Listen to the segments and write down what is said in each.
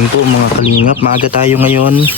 morning po mga kalingap. Maaga tayo ngayon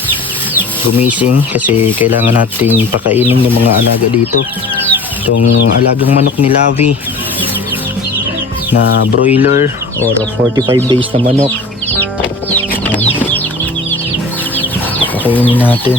gumising kasi kailangan nating pakainin yung mga alaga dito. Itong alagang manok ni Lavi na broiler or 45 days na manok. Pakainin natin.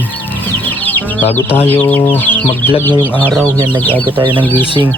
Bago tayo mag-vlog ngayong araw, yan nag-aga tayo ng gising.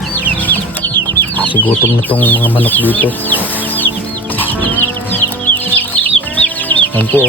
Kasi gutom na tong mga manok dito. Yan po,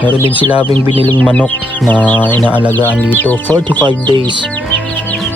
meron din si Laving biniling manok na inaalagaan dito 45 days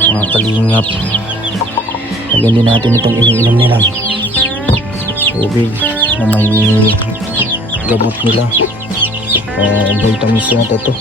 mga kalingap. Lagyan din natin itong iniinom nilang tubig na may gamot nila, vitamins yata to.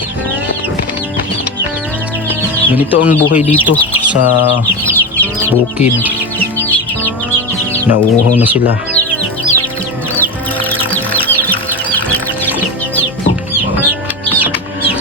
Ganito ang buhay dito sa bukid. Nauuhaw na sila.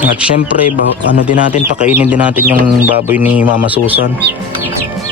At syempre, ano din natin, pakainin din natin yung baboy ni Mama Susan.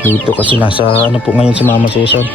Dito kasi nasa ano po ngayon si Mama Susan.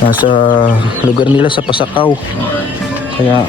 Nasa lugar nila sa Pasakaw. Kaya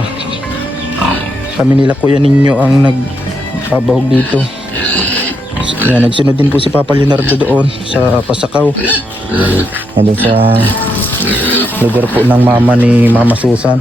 kami nila Kuya Ninyo ang nagbabahog dito. Yan, nagsunod din po si Papa Leonardo doon sa Pasakaw. Nandun sa lugar po ng mama ni Mama Susan.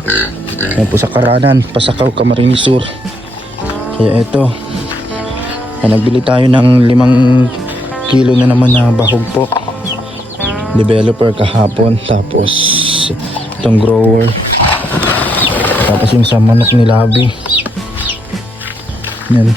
Yan po sa Karanan, Pasakaw, Camarines Sur. Kaya ito, nagbili tayo ng 5 kilo na naman na bahog po. Developer kahapon. Tapos itong grower. Tapos yung sa manok ni Lavi. Yan.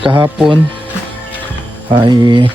Kahapon ay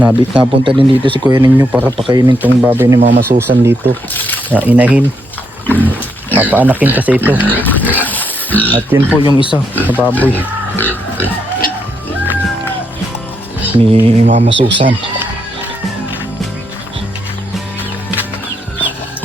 napunta din dito si Kuya Ninyo para pakainin tong baboy ni Mama Susan dito. Inahin. Papaanakin kasi ito. At yan po yung isa na baboy ni Mama Susan.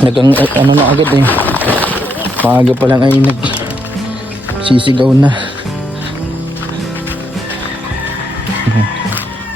Ano na agad eh. Maaga pa lang ay nagsisigaw na.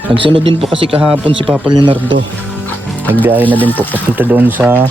Nagsunod din po kasi kahapon si Papa Leonardo. Nagbiyahe na din po papunta doon sa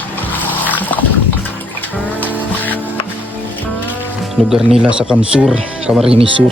lugar nila sa Kamsur, Camarines Sur.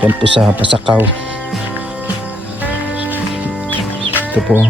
Yan po sa Pasakaw. Ito po.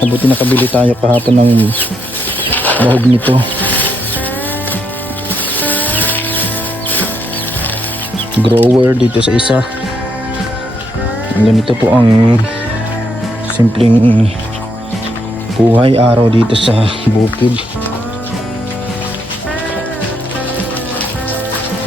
Mabuti nakabili tayo kahapon ng bahog nito. Grower dito sa isa. Ganito po ang simpleng buhay araw dito sa bukid.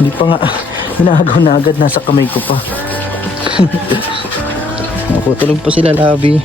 Hindi pa nga hinagaw na agad, nasa kamay ko pa. Ako, tulog pa sila Lavi.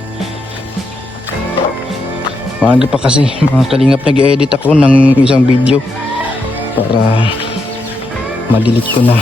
Maaga pa kasi mga kalingap, nag-edit ako ng isang video para ma-delete ko na.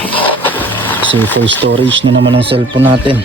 Kasi full storage na naman ang cellphone natin.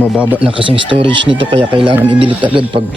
Mababa na kasing storage nito kaya kailangan i-delete agad pag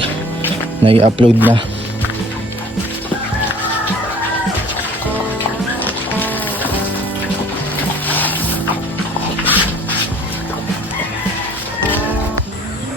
nai-upload na.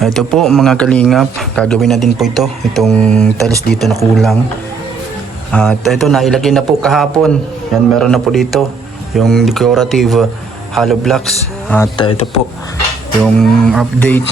Ito po mga kalingap, gagawin natin po itong tiles dito na kulang. At ito, nailagay na po kahapon. Yan, meron na po dito yung decorative hollow blocks. At ito po yung update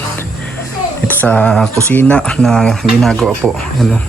ito sa kusina na ginagawa po. Ano?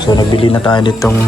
So nagbili na tayo ditong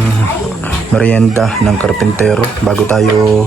merienda ng karpintero bago tayo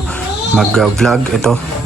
mag-vlog. Ito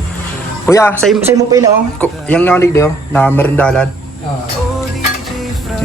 Kuya, say mo pa yun yung nanig daw na merindalan.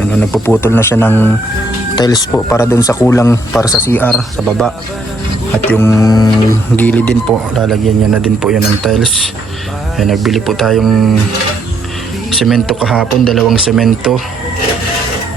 Yan, nagpuputol na siya ng tiles po para dun sa kulang para sa CR sa baba. At yung gilid din po, lalagyan niya na din po yun ng tiles. Yan, nagbili po tayong semento kahapon, 2 semento.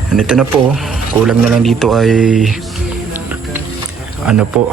Yan, ito na po, kulang na lang dito ay ano po,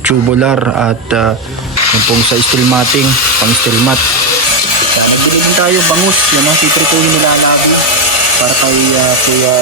tubular at yung pong sa steel matting, pang steel mat. Nagbili din tayo bangus, yan ang titrituhin nila Lavi para kay Kuya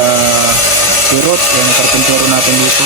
Sirot, yung karpentero natin dito.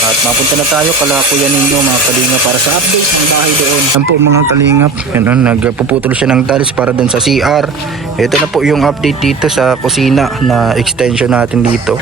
At mapunta na tayo kala kuya ninyo mga kalingap para sa update ng bahay doon. Yan po mga kalingap, yan, nagpuputol siya ng tiles para doon sa CR. Ito na po yung update dito sa kusina na extension natin dito.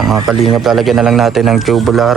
Mga kalingap, lalagyan na lang natin ng tubular.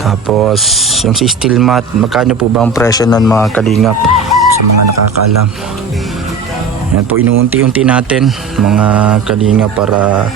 Tapos yung si steel mat, magkano po ba ang presyo nun mga kalingap sa mga nakakaalam. Yan po, inuunti-unti natin mga kalingap para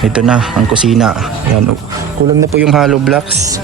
ito na ang kusina. Yan, kulang na po yung hollow blocks.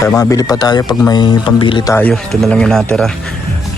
Kaya mabili pa tayo pag may pambili tayo. Ito na lang yung natira.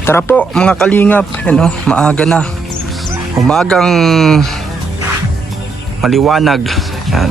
Tara po mga kalingap. Yan, maaga na. Umagang maliwanag. Yan.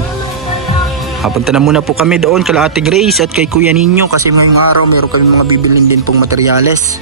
Papunta na muna po kami doon kay Ate Grace at kay Kuya Ninyo kasi ngayong araw meron kami mga bibilin din pong materyales.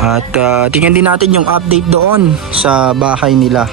At tingnan din natin yung update doon sa bahay nila.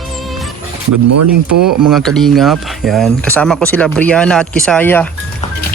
Good morning po mga kalingap. Yan, kasama ko sila Brianna at Kisaya.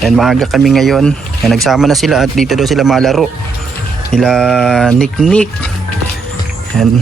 Yan, maaga kami ngayon. Yan, nagsama na sila at dito daw sila malaro. Nila Nick. Yan.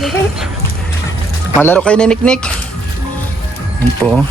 Malaro kayo na Nick. Yan po.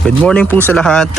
Good morning po sa lahat.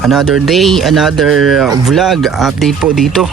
Another day, another vlog update po dito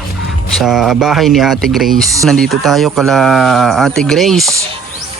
sa bahay ni Ate Grace. Nandito tayo kala Ate Grace.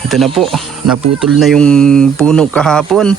Ito na po, naputol na yung puno kahapon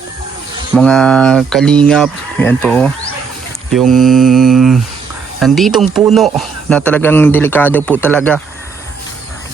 mga kalingap. Yan po, yung nanditong puno na talagang delikado po talaga.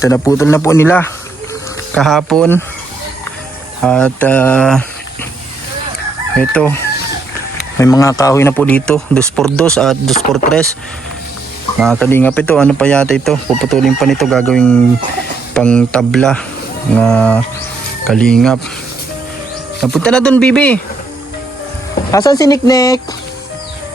Ito, naputol na po nila kahapon. At ito, may mga kahoy na po dito, 2x2 at 2x3 mga kalingap. Ito, ano pa yata ito, puputulin pa nito, gagawing pang tabla mga kalingap. Napunta na dun, Bibi. Asan si Nick?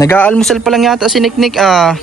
Nag-aalmusal pa lang yata si Nick. And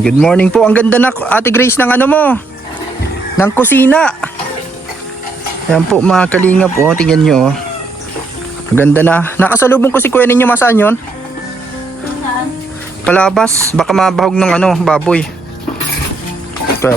good morning po. Ang ganda na Ate Grace ng ano mo, ng kusina. Yan po mga kalingap. Tingnan nyo. Ang ganda na. Nakasalubong ko si Kuya Ninyo. Masaan yun? Palabas. Baka mabahog ng baboy.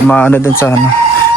Maano dun sa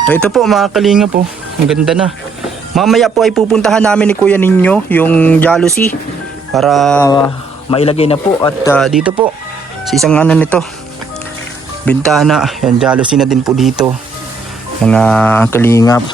Ito po mga kalinga po. Ang ganda na. Mamaya po ay pupuntahan namin ni Kuya Ninyo yung jealousy para mailagay na po. At dito po sa isang nito, bintana. Yan, jealousy na din po dito mga kalingap.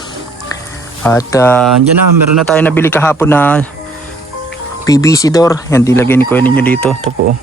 At dyan na, meron na tayo nabili kahapon na PVC door. Yan, dilagay ni Kuya Ninyo dito. Ito po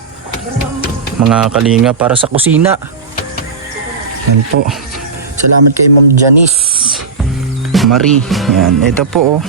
mga kalingap para sa kusina. Yan po. Salamat kay Ma'am Janice Marie. Yan, ito po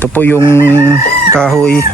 ito po yung kahoy.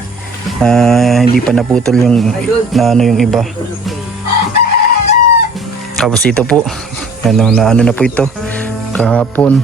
Hindi pa naputol yung yung iba. Tapos ito po, na po ito kahapon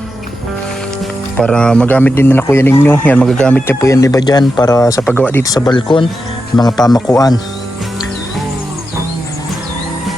para magamit din na Kuya Ninyo. Yan, magagamit niya po yan iba dyan para sa paggawa dito sa balkon, mga pamakuan.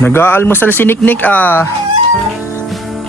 Nag-aalmusal si Nick.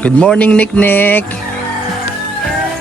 Good morning, Nick.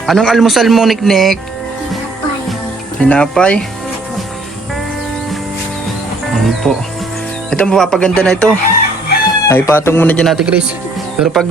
Anong almusal mo, Nick? Tinapay. Ano po? Ito, mapapaganda na ito. Ay, patong muna dyan, Ate Grace. Pero pag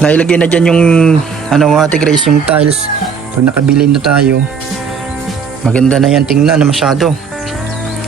nailagay na dyan yung Ate Grace, yung tiles, pag nakabili na tayo, maganda na yan tingnan na masyado.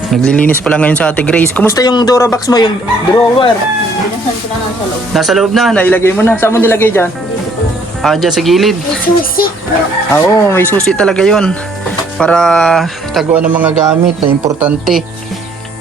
Naglilinis pa lang ngayon sa Ate Grace. Kumusta yung Durabox mo, yung drawer? Nasa loob na, nailagay mo na. Saan mo nilagay dyan? Dyan sa gilid. May susi. Oo, may susi talaga yon para taguan ng mga gamit na importante.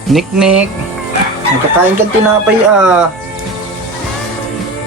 Nick, nagkakain kang tinapay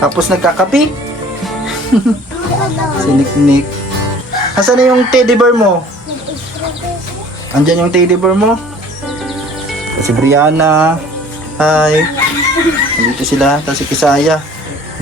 tapos nagkakapi. Si Nick. Asan na yung teddy bear mo? Andyan yung teddy bear mo? Si Brianna. Hi. Nandito sila. Tapos si Kisaya.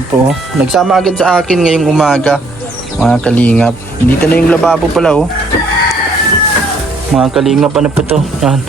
Po, nagsama agad sa akin ngayong umaga. Mga kalingap. Dito na yung lababo pala Mga kalingap, ano pa to? Yan.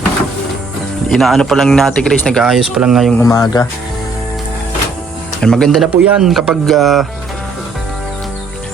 Inaano pa lang natin, Grace. Nag-aayos pa lang ngayong umaga. Yan, maganda na po yan kapag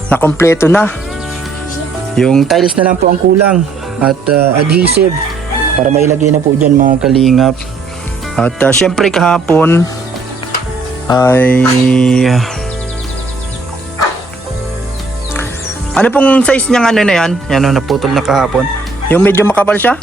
nakompleto na. Yung tiles na lang po ang kulang. At adhesive. Para mailagay na po dyan mga kalingap. At syempre kahapon ay ano pong size niyang na yan? Yan naputol na kahapon. Yung medyo makapal siya?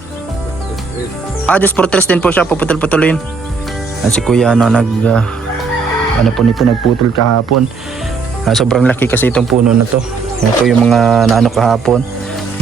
Just for tres din po siya, puputol-putulin. Si kuya ano po nito, nagputol kahapon. Sobrang laki kasi itong puno na to. Ito yung mga naano kahapon,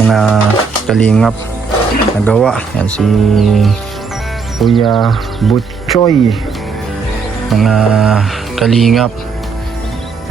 mga kalingap nagawa. Yan si Kuya Butchoy, mga kalingap.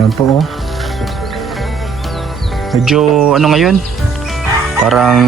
Yan po, oh. Medyo ano ngayon, parang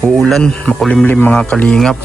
uulan, makulimlim mga kalingap.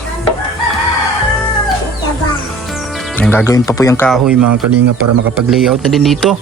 Yan, gagawin pa po yung kahoy mga kalingap para makapag-layout na din dito.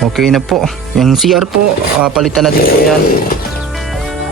Okay na po. Yung CR po, palitan natin po yan.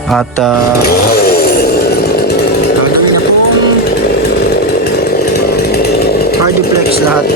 At gagawin na po harduplex lahat.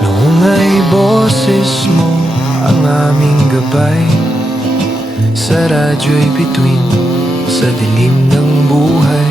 Noong ay boses mo ang aming gabay, sa radyo'y bituin sa dilim ng buhay.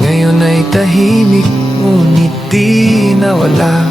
Ngayon ay tahimik, ngunit di nawala.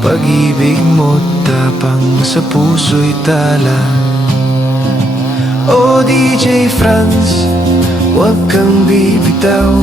Pag-ibig mo tapang sa puso'y tala. O DJ Franz, huwag kang bibitaw.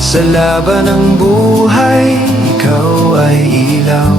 Sa laban ng buhay, ikaw ay ilaw.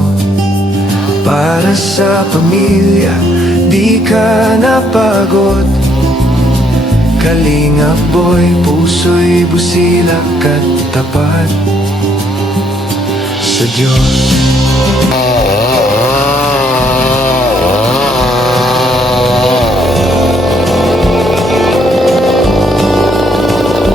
Para sa pamilya, di ka napagod. Kalingap boy, puso'y busilak at tapat sa Diyos.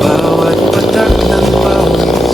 Bawat patak ng pawis,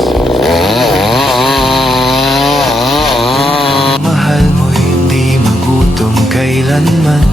mahal mo hindi magutom kailanman.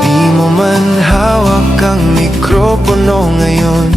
Di mo man hawak ang mikropono ngayon,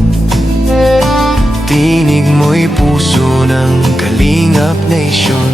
tinig mo'y puso ng Kalingap Nation.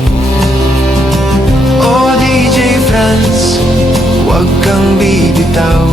O DJ Franz, huwag kang bibitaw.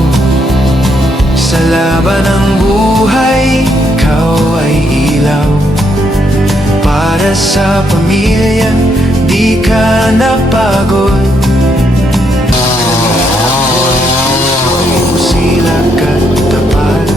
Sa laban ng buhay, ikaw ay ilaw. Para sa pamilya, di ka napagod. Puso'y busilak at tapat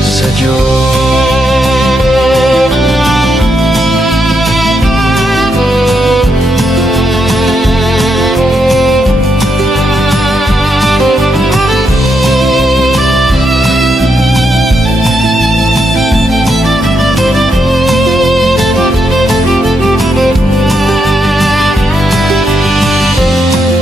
sa Diyos.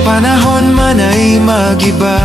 Panahon man ay mag-iba,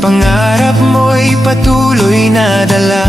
pangarap mo'y patuloy na dala.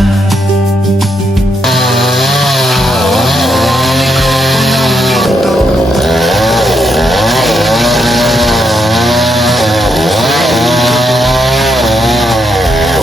Hawak mo ang mikroponong ginto.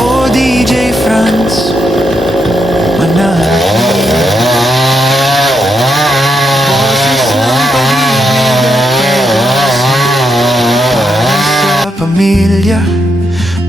O DJ Franz, manahal boses ng pag-ibig at pamilya,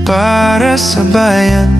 para sa bayan.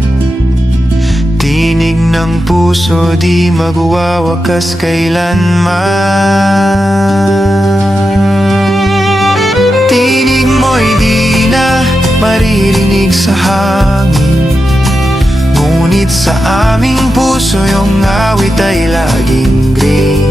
Tinig ng puso, di magwawakas kailanman. Tinig mo'y di na maririnig sa hangin, ngunit sa aming puso yung awit ay laging green.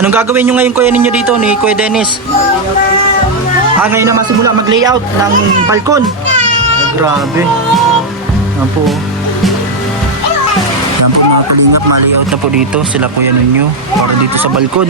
Anong gagawin nyo ngayon kuya ninyo dito ni Kuya Dennis? Ngayon na masimula mag-layout ng balkon. Grabe. Yan po. Yan po mga kalingap, ma-layout na po dito sila kuya ninyo para dito sa balkon.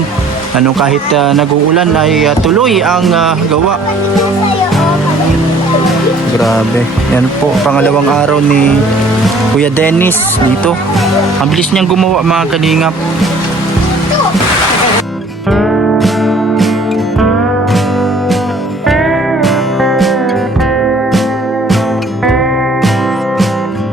Kahit nag-uulan ay tuloy ang gawa. Grabe. Yan po, pangalawang araw ni Kuya Dennis dito. Ang bilis niyang gumawa mga kalingap.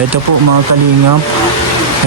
Ito po mga kalingap.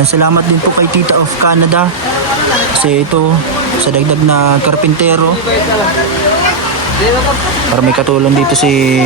Yan, salamat din po kay Tita of Canada. Kasi ito, sa dagdag na karpintero. Para may katulong dito si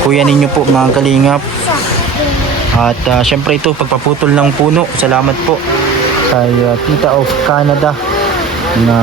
kuya ninyo po mga kalingap. At syempre ito, pagpaputol ng puno. Salamat po kay Tita of Canada na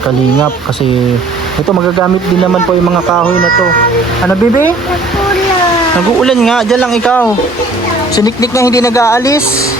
kalingap. Kasi ito magagamit din naman po yung mga kahoy na to. Ano bebe? Nag-uulan nga, dyan lang ikaw. Siniknik nga hindi nag-aalis.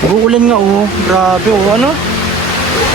Nag-uulan nga oh. Grabe oh, ano?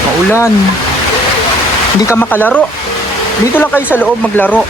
Maulan. Hindi ka makalaro. Dito lang kayo sa loob maglaro.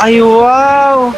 Ay wow.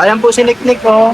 Ayan po siniknik oh.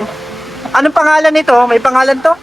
Anong pangalan nito? May pangalan to?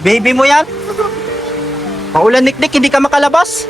Baby mo yan? Maulan niknik, hindi ka makalabas?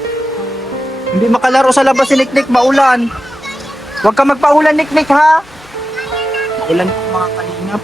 Hindi makalaro sa labas siniknik, maulan. Huwag ka magpaulan niknik ha. Maulan po mga kalingap.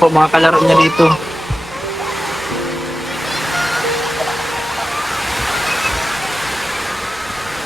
Po mga kalaro niya dito.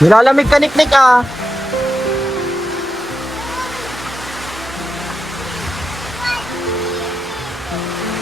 Nilalamig ka niknik ah.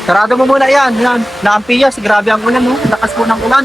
Sarado mo muna yan. Yan. Naampiyas. Grabe ang ulan no. Lakas po ng ulan.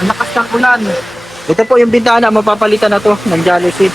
Ang lakas ng ulan. Ito po yung bintana. Mapapalitan na to ng jealousy.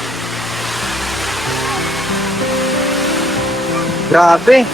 Grabe.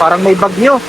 Parang may bagyo.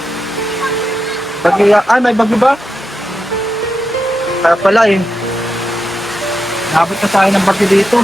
Bagyo, may bagyo ba? Kaya pala eh. Nabot na tayo ng bagyo dito.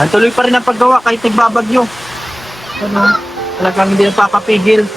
Ang tuloy pa rin ang paggawa kahit nagbabagyo. Ano? Talagang hindi napapapigil.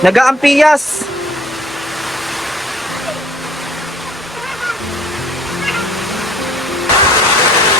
Nag-aampiyas.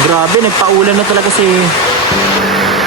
Grabe, nagpaulan na talaga si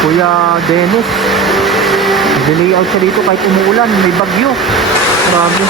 Kuya Dennis. Nag-layout siya dito kahit umuulan, may bagyo. Grabe.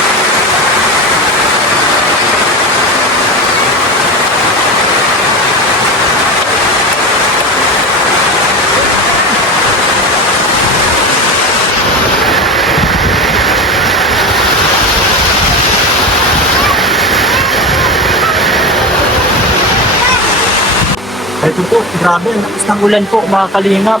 Ito po, grabe, ang lakas ng ulan po mga kalingap.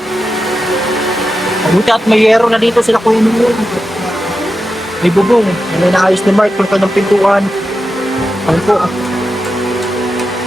Mabuti at may yero na dito sila kuya ninyo. May bubong, may naayos ni Mark yung kanyang pintuan. Ano po,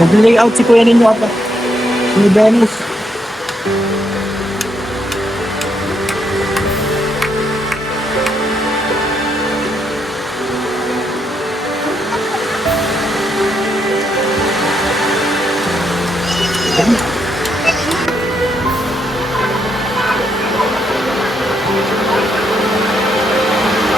mag-layout si kuya ninyo at si Dennis.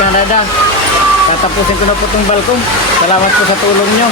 Canada, tatapusin ko na po itong balkon. Salamat po sa tulong nyo.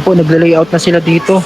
Po, nagle-layout na sila dito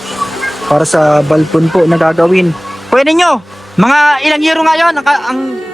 para sa balkon po na gagawin. Kuya ninyo, mga ilang yero nga yun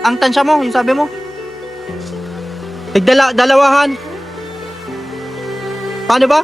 ang tansya mo, yung sabi mo? Dalawahan. Paano ba?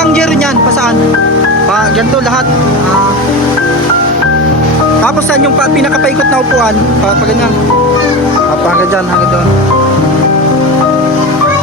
ba ang gero niyan? Pasaan? Ganito lahat. Tapos saan yung pinakapaikot na upuan? Pa ganyan. Hanggang dyan, hanggang doon.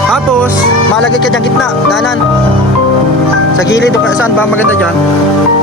Tapos, malagay ka dyan gitna, daanan. Sa gilid, o saan ba maganda dyan?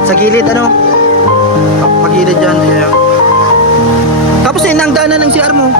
Sa gilid, ano? Magilid dyan, yeah. Tapos yun ang daanan ng CR mo.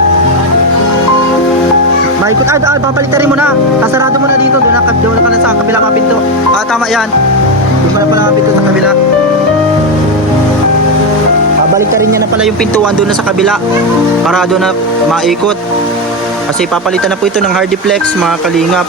Maikot, papalitarin mo na. Kasarado mo na dito, doon ka na sa kabilang pinto. Tama yan. Doon mo na pala pinto sa kabila. Baliktarin niya na pala yung pintuan doon na sa kabila para doon na maikot. Kasi papalitan na po ito ng Hardiplex, mga kalingap.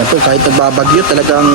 Ito, kahit nagbabagyo talagang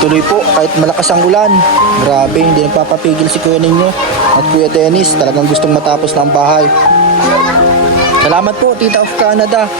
tuloy po kahit malakas ang ulan. Grabe, hindi nagpapapigil si Kuya ninyo at Kuya Dennis, talagang gustong matapos na ang bahay. Salamat po, Tita of Canada.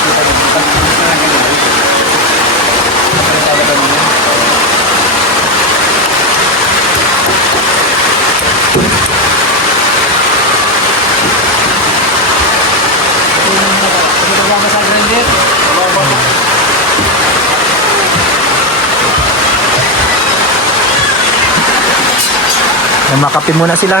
Makape muna sila.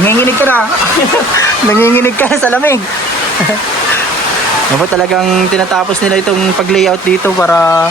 Nanginginig ka na. Nanginginig ka na sa lamig. Talagang tinatapos nila itong pag-layout dito para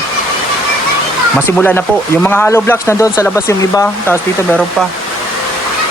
masimula na po. Yung mga hollow blocks nandoon sa labas yung iba. Tapos dito meron pa.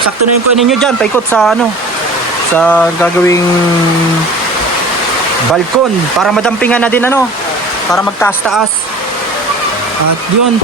Sakto na yung kuha ninyo dyan. Paikot sa sa gagawing balkon. Para madampingan na din para magtaas-taas. At yun.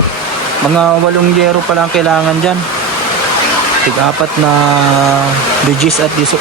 Mga 8 yero pa lang kailangan dyan. Tig-4 na legis at 18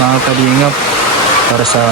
mga kalingap para sa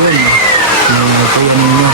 yun, yung kaya ninyo.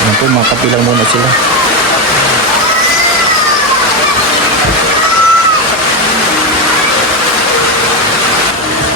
Yan po, makapilang muna sila.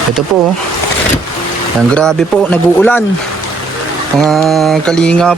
Ito po, ang grabe po, nag-uulan mga kalingap.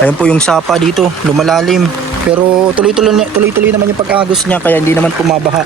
Ayun po yung sapa dito, lumalalim. Pero tuloy-tuloy naman yung pag-agos niya, kaya hindi naman pumabaha.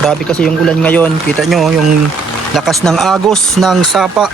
Grabe kasi yung ulan ngayon. Kita nyo yung lakas ng agos ng sapa.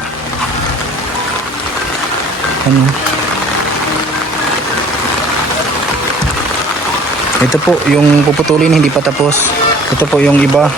Ito po yung puputulin, hindi pa tapos. Ito po yung iba.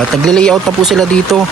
At nagle-layout na po sila dito.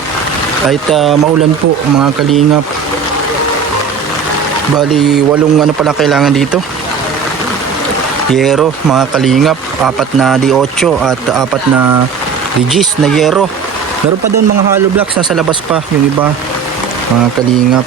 Kahit maulan po mga kalingap. Bali 8 pala kailangan dito. Yero mga kalingap, 4 na D8 at 4 na digis na yero. Meron pa doon mga hollow blocks na sa labas pa yung iba mga kalingap.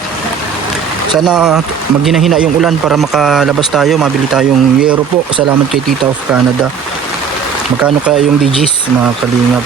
Sana maghina-hina yung ulan para makalabas tayo, mabili tayong yero po. Salamat kay Tita of Canada. Magkano kaya yung digis mga kalingap?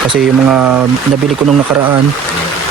Kasi yung mga nabili ko nung nakaraan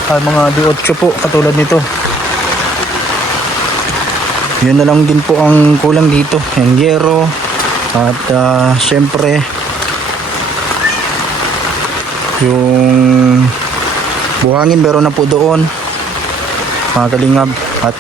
ay mga D8 po katulad nito. Yun na lang din po ang kulang dito, yung yero. At syempre yung buhangin meron na po doon mga kalingap. At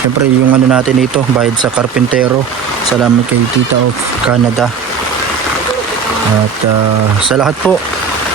syempre yung natin ito, bayad sa karpentero. Salamat kay Tita of Canada. At sa lahat po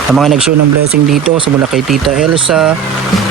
ng mga nag-show ng blessing dito, simula kay Tita Elsa,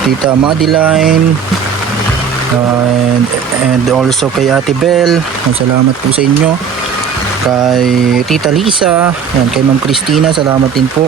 Tita Madeline, and also kay Ate Bell, salamat po sa inyo. Kay Tita Lisa, and kay Ma'am Christina, salamat din po.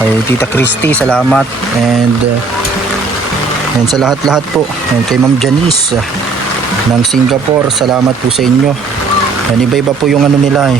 Kay Tita Christy, salamat. And sa lahat-lahat po, and kay Ma'am Janice ng Singapore, salamat po sa inyo. And iba-iba po yung nila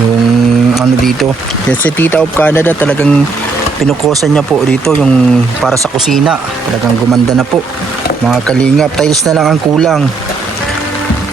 yung dito. Yan si Tita of Canada, talagang pinukusan niya po dito yung para sa kusina. Talagang gumanda na po mga kalingap. Tiles na lang ang kulang.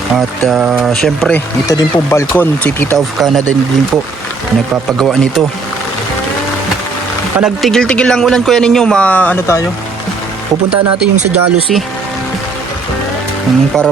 At syempre ito din po balkon, si Tita of Canada din po nagpapagawa nito. Nagtigil-tigil lang ulan kuya ninyo, tayo pupunta natin yung sa Jalousie para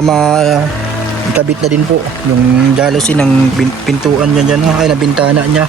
kabit na din po yung Jalousie ng pintuan niya dyan, ay na bintana niya.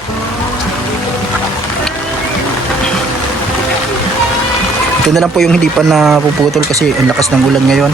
Ito na lang po yung hindi pa napuputol kasi ang lakas ng ulan ngayon.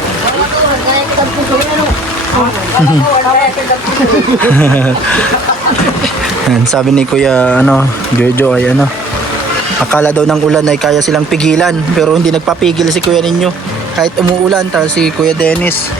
Yan, sabi ni Kuya Jojo ay akala daw ng ulan ay kaya silang pigilan, pero hindi nagpapigil si Kuya ninyo kahit umuulan. Tapos si Kuya Dennis,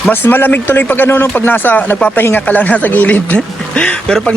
mas malamig tuloy pag pag nagpapahinga ka lang nasa gilid. Pero pag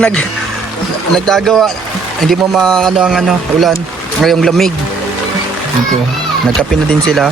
nagdagawa, hindi mo maano ang ulan, ngayong lamig. Ito, nagkape na din sila,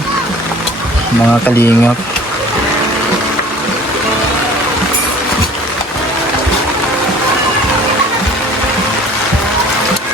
mga kalingap.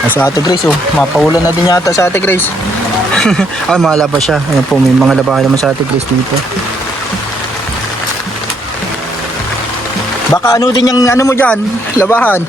Sa Ate Grace, mapaulan na din yata sa Ate Grace. Ay, malaba siya. Ayan po, may mga labahan naman sa Ate Grace dito. Baka din yung mo dyan, labahan.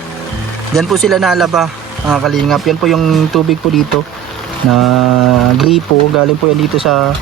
Diyan po sila nalaba, mga kalingap. Yan po yung tubig po dito na gripo. Galing po yan dito sa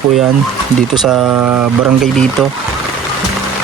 po yan, dito sa barangay dito.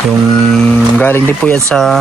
Yung galing din po yan sa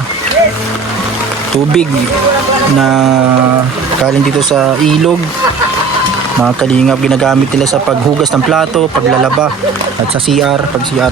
tubig na galing dito sa ilog. Mga kalingap, ginagamit nila sa paghugas ng plato, paglalaba, at sa CR, pag CR.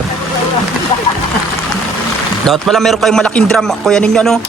Dapat pala meron kayong malaking drum, kuya ninyo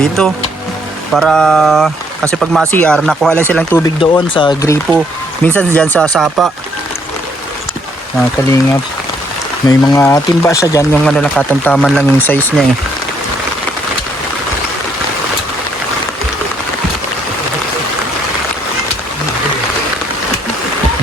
dito. Para kasi pag ma-CR, nakuha lang silang tubig doon sa gripo. Minsan dyan sa sapa. Mga kalingap, may mga timba siya dyan, yung lang katamtaman lang yung size niya eh.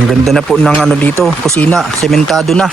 Ang ganda na po ng dito, kusina, sementado na.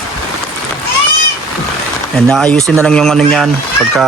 Yan, naayusin na lang yung niyan, pagka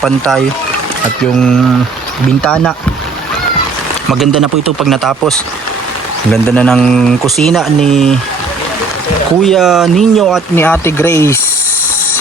pantay, at yung bintana. Maganda na po ito pag natapos. Ang ganda na ng kusina ni Kuya Nino at ni Ate Grace.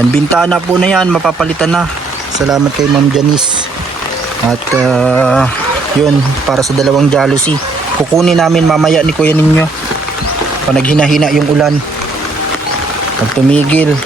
Yan, bintana po na yan, mapapalitan na. Salamat kay Ma'am Janice. At yun, para sa dalawang jalousie. Kukunin namin mamaya ni Kuya Ninyo pag naghina-hina yung ulan, pag tumigil.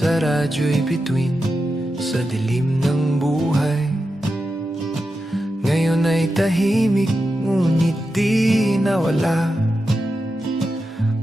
Sa radyo'y bituin sa dilim ng buhay. Ngayon ay tahimik, ngunit di nawala.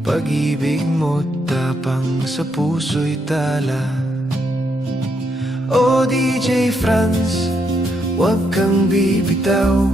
Pag-ibig mo't tapang sa puso'y tala. O DJ Franz, huwag kang bibitaw.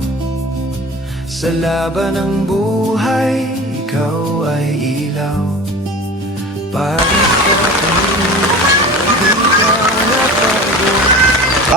Sa laban ng buhay, ikaw ay ilaw.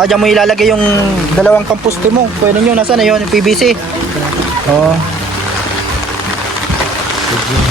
Diyan mo ilalagay yung dalawang pampuste mo. Kuya ninyo, nasaan na yun? Yung PVC. Oo.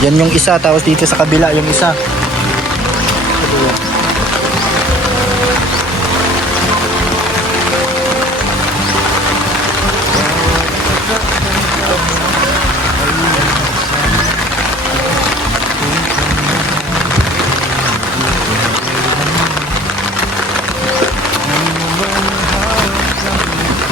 Yan yung isa, tapos dito sa kabila yung isa.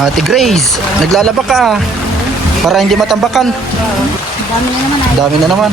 Ate Grace, naglalaba ka para hindi matambakan. Dami na naman.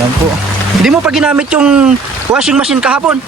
Yan po. Hindi mo pa ginamit yung washing machine kahapon.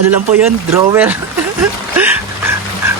Ano lang po yun? Drawer.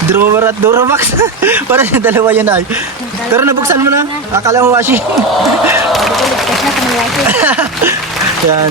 Drawer at Duramax. Para sa dalawa yun ay. Pero nabuksan mo na. Akala mo washing. Yan.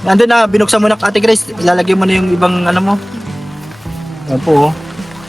Nandun na, binuksan mo na Ate Grace. Ilalagay mo na yung ibang mo. Yan po.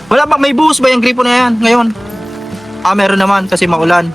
Wala ba, may buhos ba yung gripo na yan ngayon? Meron naman kasi maulan.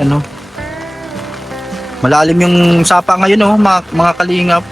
Ano? Malalim yung sapa ngayon, oh, mga kalingap.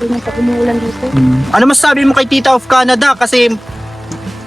Hindi na pa umuulan dito. Ano masasabi mo kay Tita of Canada? Kasi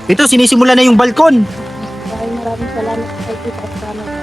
ito, sinisimula na yung balkon. Maraming salamat kay Tita of Canada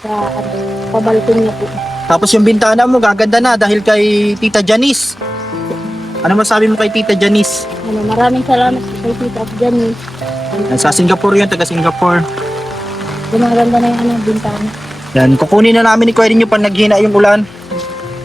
sa pabalkon niya po. Tapos yung bintana mo, gaganda na dahil kay Tita Janice. Ano masasabi mo kay Tita Janice? Maraming salamat kay Tita of Janice. Sa Singapore yun, taga Singapore. Gumaganda na yung bintana. Yan, kukunin na namin ni Kuya Rinyo pag naghina yung ulan.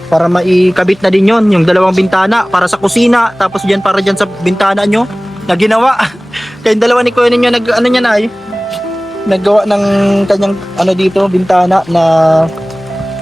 Para maikabit na din yon yung dalawang bintana para sa kusina. Tapos dyan para dyan sa bintana nyo na ginawa. Kaya yung dalawa ni Kuya Rinyo naggawa ng kanyang dito, bintana na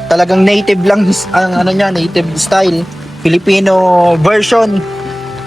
talagang native lang ang native style. Filipino version.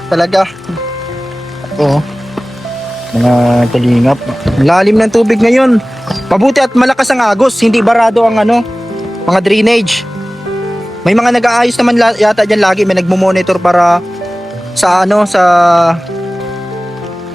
Talaga. Oo. Mga kalingap. Lalim ng tubig ngayon. Mabuti at malakas ang agos, hindi barado ang mga drainage. May mga nag-aayos naman yata diyan lagi, may nagmo-monitor para sa sa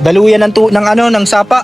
daluyan ng sapa.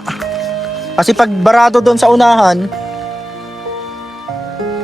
Kasi pag barado doon sa unahan,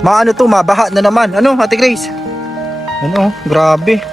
mabaha na naman. Ate Grace? Grabe.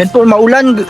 Yan po, maulan,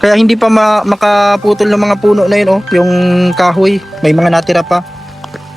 kaya hindi pa makaputol ng mga puno na yun, yung kahoy. May mga natira pa.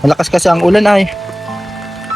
Malakas kasi ang ulan ay.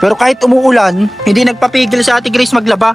Pero kahit umuulan, hindi nagpapigil sa Ate Grace maglaba.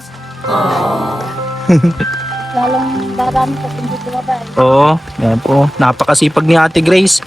Lalong darami sa hindi ko ba. Oo, yan po. Napakasipag ni Ate Grace.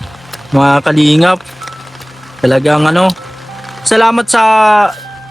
Mga kalingap. Talagang salamat sa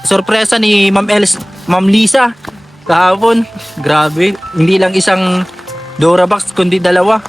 sorpresa ni Ma'am Lisa kahapon. Grabe, hindi lang isang Dora box kundi dalawa.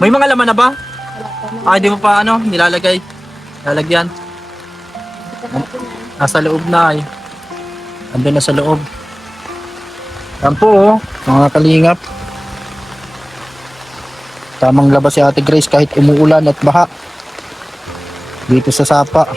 May mga laman na ba? Di mo pa nilalagay. Lalagyan. Nasa loob na ay. Andun na sa loob. Yan po, mga kalingap. Tamang labas si Ate Grace kahit umuulan at baha. Dito sa sapa.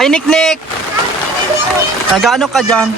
Hi, Nick! Nagano ka dyan?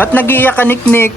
Ba't nag-iiyak ka, Nick?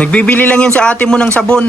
Nagbibili lang yun si ate mo ng sabon.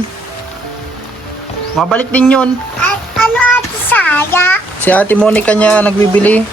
Mabalik din yun. Ano ate Saya? Si ate Monica niya nagbibili.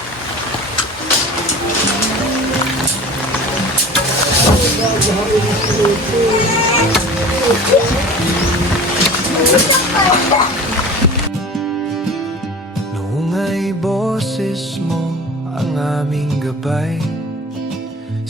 Noong ay boses mo ang aming gabay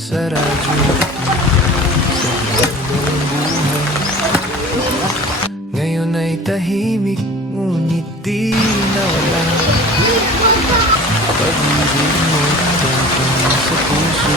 sa radyo, sa buong buhay. Ngayon ay tahimik, ngunit di nawala. Pag-ibig mo, tangking sa puso.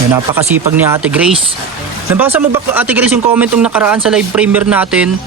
Yan, napakasipag ni Ate Grace. Nabasa mo ba, Ate Grace, yung comment ng nakaraan sa live premiere natin?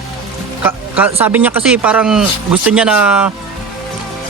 Sabi niya kasi parang gusto niya na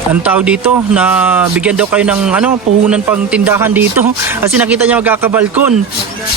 ang tawag dito, na bigyan daw kayo ng puhunan pang tindahan dito. Kasi nakita niya magkakabalkon.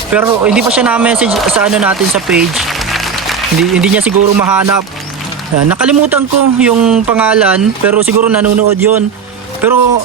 Pero hindi pa siya na-message sa natin sa page. Hindi niya siguro mahanap. Nakalimutan ko yung pangalan, pero siguro nanonood yun. Pero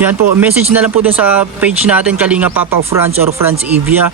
yan po, message na lang po dun sa page natin, Kalinga Papa Franz or Franz Evia.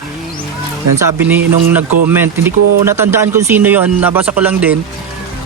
Yan, sabi nung nag-comment. Hindi ko natandaan kung sino yon, nabasa ko lang din.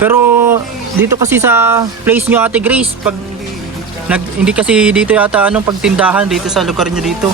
Pero dito kasi sa place nyo, Ate Grace, hindi kasi dito yata pagtindahan dito sa lugar nyo dito.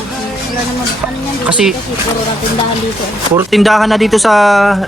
Wala naman, ano yan dito, Kasi puro na tindahan dito. puro tindahan na dito sa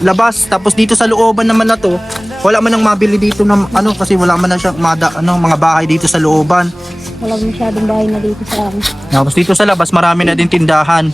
labas. Tapos dito sa looban naman na to, wala man nang mabili dito na kasi wala man na siyang mga bahay dito sa looban. Wala masyadong bahay na dito sa amin. Tapos dito sa labas marami na din tindahan.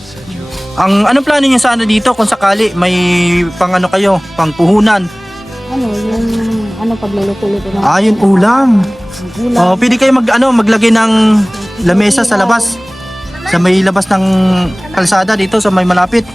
Anong plano niyo sana dito kung sakali may kayo, pang puhunan? Yung pagluluto-luto na. Yung ulam. Ulam. Pwede kayo maglagay ng lamesa sa labas. Sa may labas ng kalsada dito sa may malapit.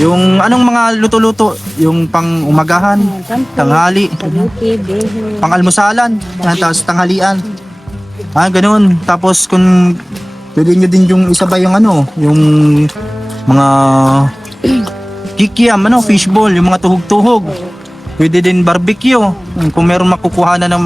Yung mga luto-luto, yung pang umagahan, tanghali, Paluti, beho. pang almusalan, tapos tanghalian. Ganun. Tapos kung pwede nyo din yung isabay yung yung mga kikiam, fishball, yung mga tuhog-tuhog. Pwede din barbecue. Kung meron makukuha na ng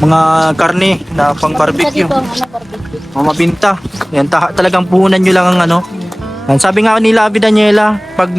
mga karne na pang barbecue. Dito ang barbecue. Mabinta. Yan, talagang puhunan nyo lang ang Yan, sabi nga nila Abby Daniela, pag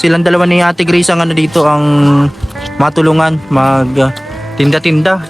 silang dalawa ni Ate Grace ang dito ang matulungan, mag tinda-tinda.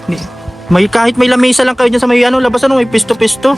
Kahit may lamesa lang kayo dyan sa may labas may pisto-pisto.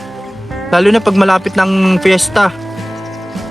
Lalo na pag malapit ng fiesta.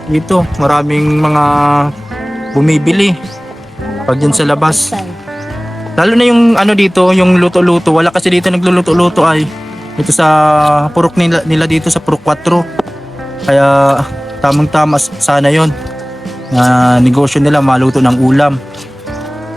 Dito, maraming mga bumibili pag dyan sa labas. Lalo na yung dito, yung luto-luto. Wala kasi dito nagluluto-luto ay dito sa purok nila dito sa purok 4. Kaya tamang-tama sana yon na negosyo nila, maluto ng ulam.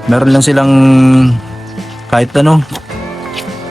Meron lang silang kahit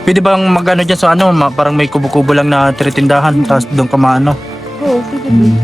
pwede bang dyan sa parang may kubo-kubo lang na tiritindahan tapos doon ka Oo, pwede din.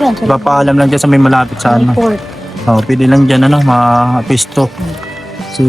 Yan, sa Papaalam lang dyan sa may malapit sa airport. pwede lang dyan mapisto. Kasi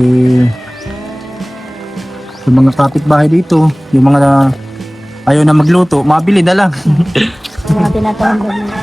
yung mga kapitbahay dito, yung mga ayaw na magluto, mabili na lang. Yung mga tinatawag na.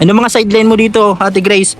Ano mga sideline mo dito, Ate Grace?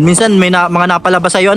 Minsan may mga napalabas sa'yo,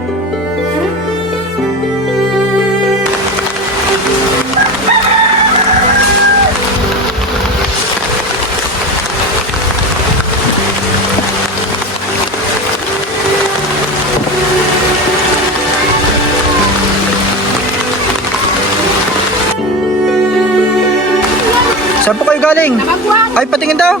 Saan po kayo galing? Tabagwang! Ay, patingin daw.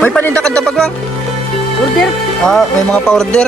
May paninda ka Tabagwang? Order! May mga pa-order.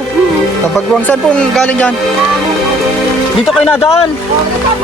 Tabagwang, saan pong galing yan? Dito kayo nadaan?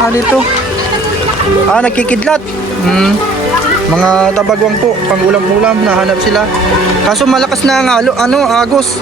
Dito. Nagkikidlat. Mga Tabagwang po, pang ulam-ulam, nahanap sila. Kaso malakas na ang agos.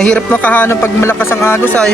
Mahirap makahanap pag malakas ang agos ay.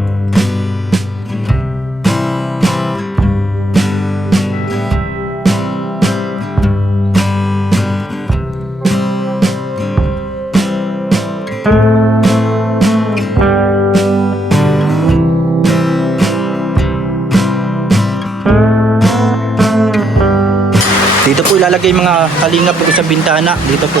Dito po ilalagay mga kalinga po sa bintana. Dito po.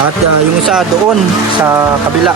At yung isa doon sa kabila.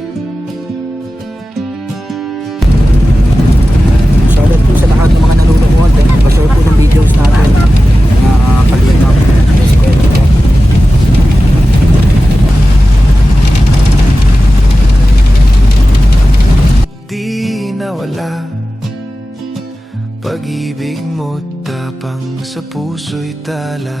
sa puso'y tala.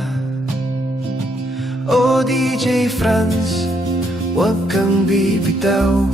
O DJ Franz, huwag kang bibitaw.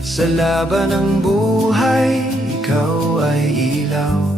Sa laban ng buhay, ikaw ay ilaw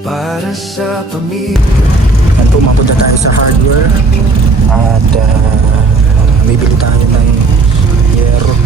para sa pamilya. Yan po, mapunta tayo sa hardware at bibili tayo ng yero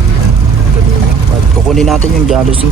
at kukunin natin yung jealousy.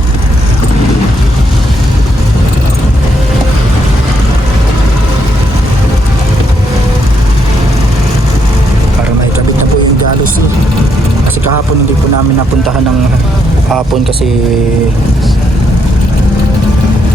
Para maikabit na po yung jealousy kasi kahapon hindi po namin napuntahan ng hapon kasi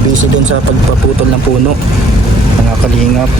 busy din sa pagpaputol ng puno, mga kalingap.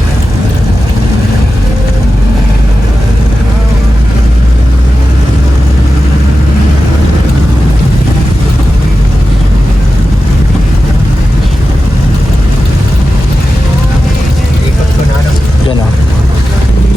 Yan ah.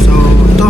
So ito,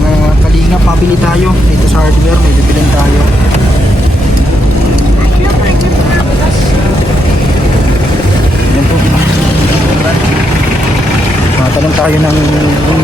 mga kalingap, mabili tayo dito sa hardware, may bibilin tayo. Yan po. Matanong tayo ng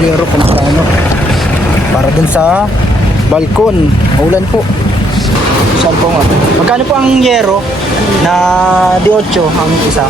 yero kung paano para dun sa balkon. Maulan po. Saan po nga? Magkano po ang yero na 18 ang isa?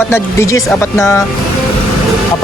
Apat na digits, apat na 8.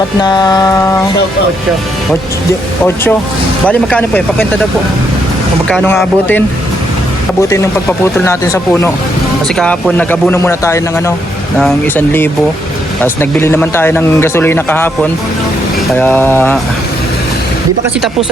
Bali magkano po eh? Pakwenta daw po. Kung magkano nga abutin ng pagpaputol natin sa puno. Kasi kahapon nag-abuno muna tayo ng ng 1,000. Tapos nagbili naman tayo ng gasolina kahapon. Kaya di pa kasi tapos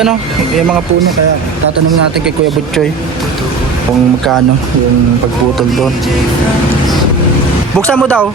yung mga puno, kaya tatanungin natin kay Kuya Butchoy kung magkano yung pagputol doon. Buksan mo daw.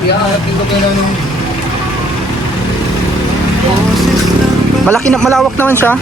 Malawak naman siya.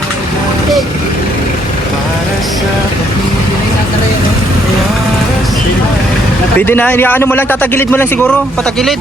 Pwede na, ano mo lang, tatagilid mo lang siguro, patagilid.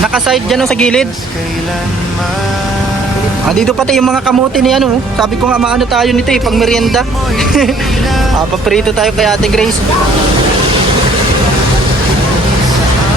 Naka-side dyan sa gilid. Dito pati yung mga kamuti ni sabi ko nga maano tayo nito pang merienda. Paprito tayo kay Ate Grace.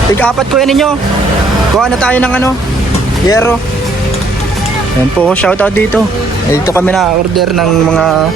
Tig-apat ko yan ninyo. Kuha na tayo ng yero. Yan po, shoutout dito. Dito kami na order ng mga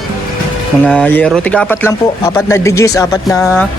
yero. Tig-apat lang po. 4 na digits, 4 na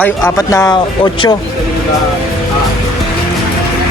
8.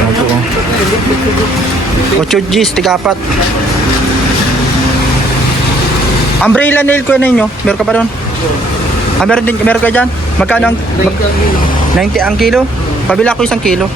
Yan po. 8 Gs, tig-apat. Umbrella nail ko yan ninyo. Meron ka pa doon? Meron ka dyan? Magkano ang 90 ang kilo? Pabila ko 1 kilo.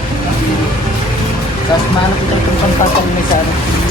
Tapos mahanap ito itong pampatang may sa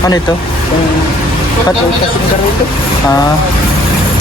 Ano ito? kasing ito.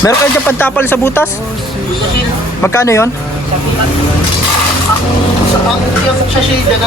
Meron kayo dyan pantapal sa butas? Magkano yon? Ang sa shade, 75.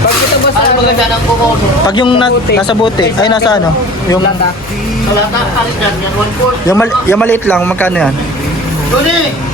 Pag ito ba sa maganda ng kuko? Pag yung nasa bote, ay nasa yung Lata, alis dyan, yan 1/4. yung maliit lang, magkano yan? Doni!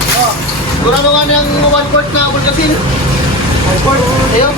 Kurang nga ng 1/4 na bulgasin. 1/4, ayun.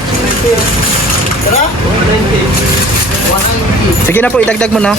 Tara? 190. Sige na po, idagdag mo na.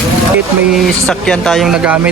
May sasakyan tayong nagamit.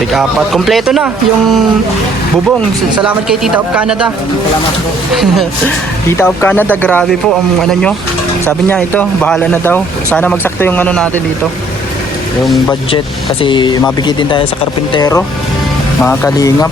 Tig-apat. Kompleto na yung bubong. Salamat kay Tita of Canada. Salamat po. Tita of Canada, grabe po ang nyo. Sabi niya ito, bahala na daw. Sana magsakto yung natin dito. Yung budget. Kasi mabigay din tayo sa karpintero. Mga kalingap.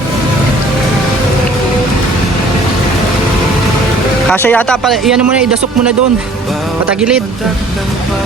Kasya yata, iyan mo na, idasok mo na doon. Patagilid.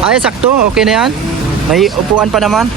Ay, sakto. Okay na yan. May upuan pa naman.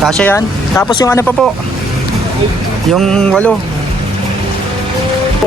Kasya yan. Tapos yung pa po. Yung 8.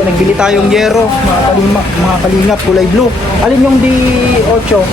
Nagbili tayong yero. Mga kalingap, kulay blue. Alin yung D8?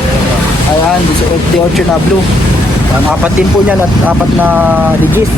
Ayan, D8 na blue. 4 din po yan at 4 na digis.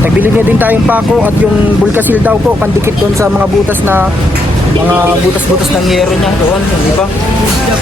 Nagbili niya din tayong pako at yung bulkasil daw po. Pandikit doon sa mga butas na mga butas-butas ng yero niya doon, di ba?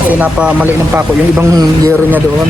Kasi napamali ng pako yung ibang yero niya doon.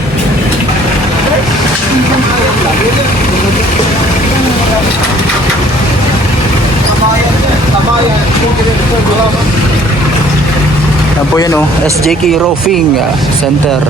Yan po yun SJK Roofing Center.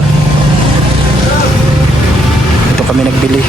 Ito kami nagbili.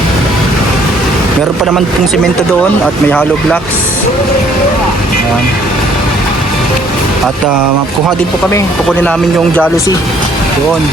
Meron pa naman pong semento doon at may hollow blocks. Yan. At kuha din po kami. Kukunin namin yung jalousie doon.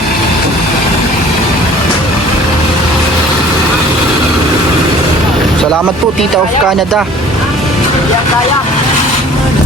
Salamat po Tita of Canada.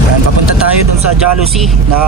Yan, papunta tayo dun sa jalousie na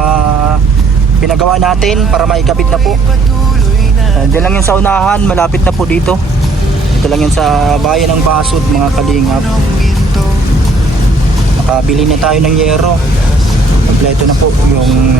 pinagawa natin para maikabit na po. Diyan lang yun sa unahan, malapit na po dito. Ito lang yun sa bayan ng Basud, mga kalingap. Nakabili na tayo ng yero. Kompleto na po yung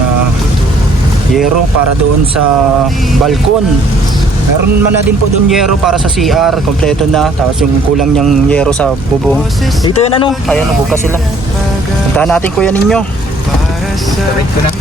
yero para doon sa balkon. Meron man na din po doon yero para sa CR, kompleto na. Tapos yung kulang niyang yero sa bubong. Dito yun ayan, bukas sila. Puntahan natin kuya ninyo. Tawid ko na.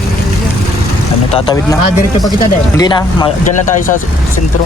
Ano, tatawid na? Diretso pa kita din. Hindi na, dyan lang tayo sa sentro.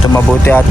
Ito mabuti at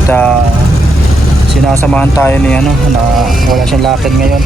sinasamahan tayo ni na wala siyang lakad ngayon.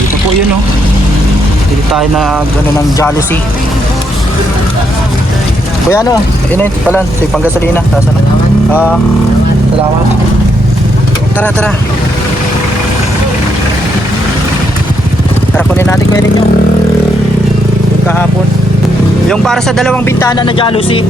Dito po yun dito tayo ng jalousie. Kuya init pala, si panggasolina. Saan na? Salamat. Tara. Tara, kunin natin kuya ninyo. Yung kahapon. Yung para sa dalawang bintana na jalousie.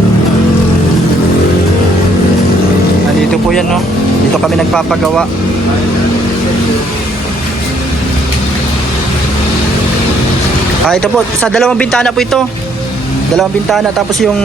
Dito po yan Dito kami nagpapagawa. Ito po, sa dalawang bintana po ito. Dalawang bintana, tapos yung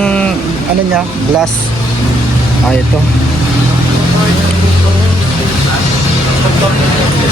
niya, glass. Ito.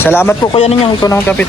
Salamat po kuya ninyo, ikaw na magkapit.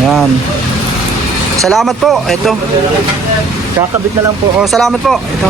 Yan. Salamat po, ito. Kakabit na lang po. Salamat po. Ito.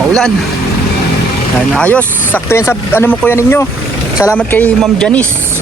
Maulan. Yan, ayos. Sakto yan sa mo kuya ninyo. Salamat kay Ma'am Janice.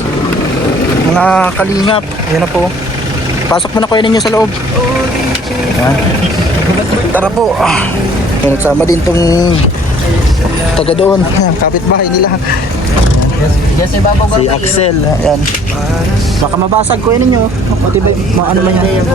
Mga kalingap. Yan na po. Pasok mo na kuya ninyo sa loob. Yan. Tara po. Yan, nagsama din tong taga doon. Kapitbahay nila. Si Axel. Yan. Baka mabasag kuya ninyo. Pati ba ano man yan?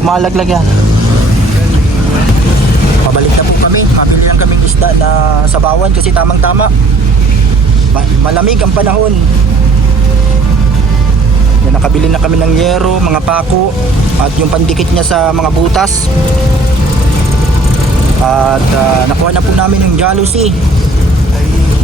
Malaglag yan. Pabalik na po kami. Mabili lang kaming isda na sabawan kasi tamang-tama. Malamig ang panahon. Yan, nakabili na kami ng yero, mga pako at yung pandikit niya sa mga butas. At nakuha na po namin yung jalousie.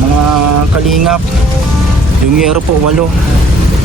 Mga kalingap. Yung yero po 8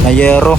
na yero.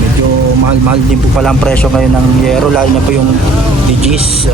Medyo mahal-mahal din po pala ang presyo ngayon ng yero, lalo na po yung digis.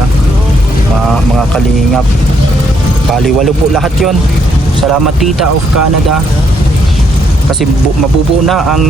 Mga kalingap. Bali 8 po lahat yon. Salamat Tita of Canada. Kasi mabubuo na ang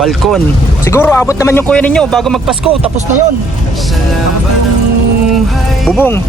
balkon. Siguro abot naman yung kuya ninyo bago magpasko. Tapos na yon. Bubong.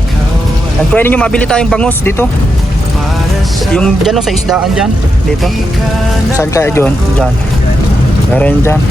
Ang kuya ninyo, mabili tayong bangus dito. Yung dyan sa isdaan dyan. Dito. Saan kaya dyan? Dyan. Meron dyan.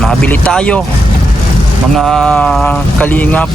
Mabili tayo. Mga kalingap.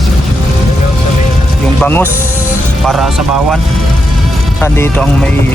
Yung bangus para sa bawan. Saan dito ang may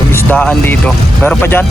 yung isdaan dito. Pero pa dyan?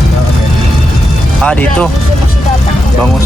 Dito. Bangus.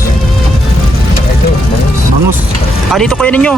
Bangus. Dito kuya ninyo.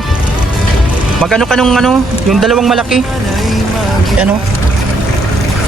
Magkano kanong yung dalawang malaki?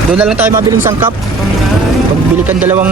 Doon na lang tayo mabiling sangkap. Pagbili kan dalawang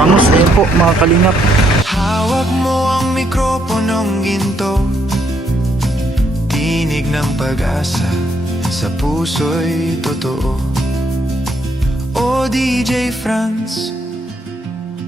bangus. Ayun po mga kalingap. Hawak mo ang mikroponong ginto, tinig ng pag-asa sa puso'y totoo. O DJ Franz,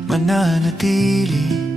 mananatili.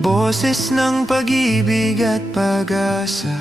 Boses ng pag-ibig at pag-asa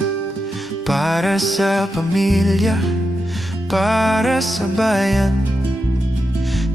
para sa pamilya, para sa bayan.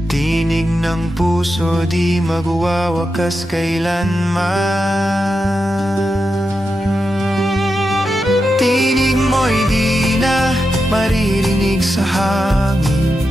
Tinig ng puso, di magwawakas kailanman. Tinig mo'y di na maririnig sa hangin,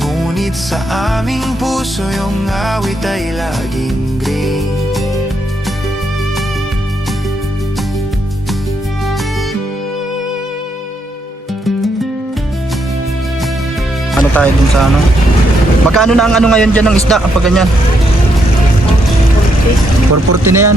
ngunit sa aming puso yung awit ay laging green. ano tayo dun sa ano. Magkano na ang ano ngayon dyan ng isda pag ganyan? 440 na yan.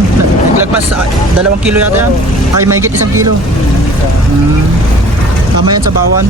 Naglagpas 2 kilo yata yan. Ay, mahigit 1 kilo. Tama yan sa bawan.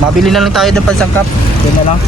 Mabili na lang tayo ng pansangkap. Yan na lang.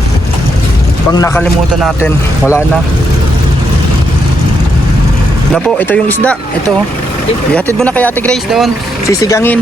Pang nakalimutan natin, wala na. Na po, ito yung isda. Ito. Ihatid mo na kay Ate Grace doon. Sisigangin.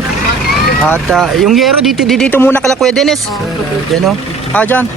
At yung yero dito muna kala Kuya Dennis. Yan o. Dyan.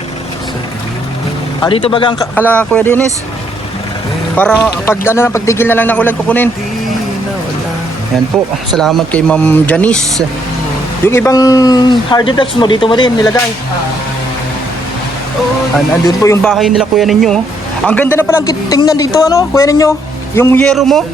Dito bagang kala Kuya Dennis. Para pagtigil na lang ng ulan kukunin. Yan po. Salamat kay Ma'am Janice. Yung ibang hard drugs mo dito mo din nilagay. Andun po yung bahay nila kuya ninyo. Ang ganda na palang tingnan dito ano, kuya ninyo. Yung yero mo,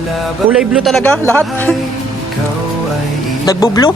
kulay blue talaga lahat. Nagbo-blue.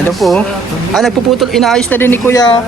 Ano po? Nagpuputol, inaayos na din ni Kuya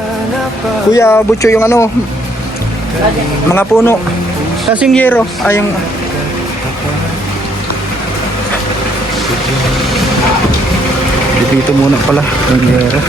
Butcho yung ano, mga puno. Tapos yung yero, yung dito muna pala yung yero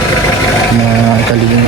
na kaligin.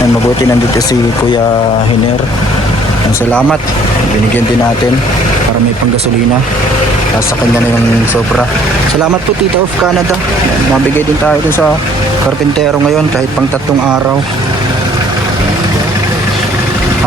Ang mabuti nandito si Kuya Hiner. Ang salamat. Binigyan din natin para may panggasolina. Tapos sa kanya na yung sobra. Salamat po Tita of Canada. Nabigay din tayo dun sa karpintero ngayon kahit pang 3 araw.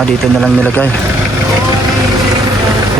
Dito na lang nilagay.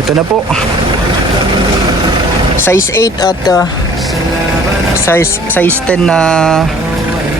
Ito na po. Size 8 at size 10 na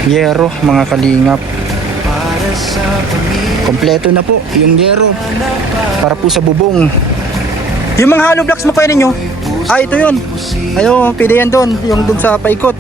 yero mga kalingap. Kompleto na po yung yero para po sa bubong. Yung mga hollow blocks mo kaya ninyo, ito yun. Ayo, pwede yan doon, yung doon sa paikot.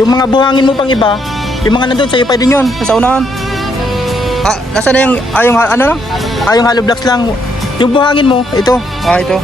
Yung mga buhangin mo pang iba, yung mga nandun sa'yo pwede yun, sa unahan. Nasa na yung ano lang? Yung hollow blocks lang. Yung buhangin mo, ito. Ito.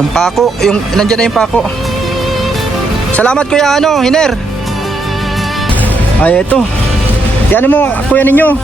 Yung pako, nandiyan na yung pako. Salamat Kuya Hiner. Ito. Yan mo, kuya ninyo.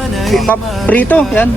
Prito, yan.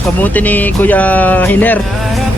Kamuti ni Kuya Hiner.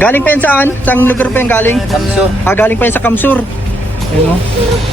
Galing pa yan saan? Saan lugar pa yan galing? Kamsur. Galing pa yan sa Kamsur. Ayun,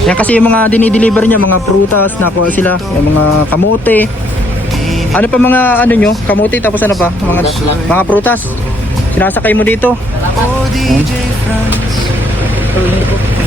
yan kasi yung mga dinideliver niya, mga prutas, nakuha sila. Yung mga kamote. Ano pa mga ano nyo? Kamote, tapos ano pa? Mga prutas. Sinasakay mo dito.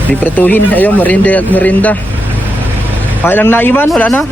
Lipretuhin, ayun, merinda at merinda. Lang naiwan, wala na.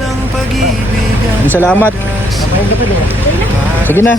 Salamat. Sige na,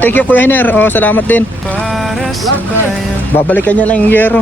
thank you Kuya Hiner. Salamat din. Babalikan niya lang yung yero.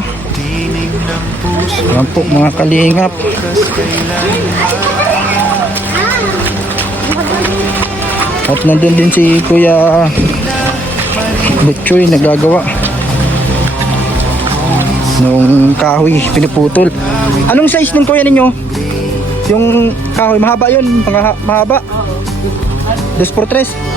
Yan po mga kalingap. At nandun din si Kuya Butchoy nagagawa nung kahoy pinuputol. Anong size ng kuya ninyo? Yung kahoy mahaba yun, mahaba. 2x3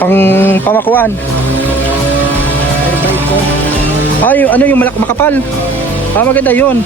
pang pamakuan. Ano yung makapal. Maganda yun.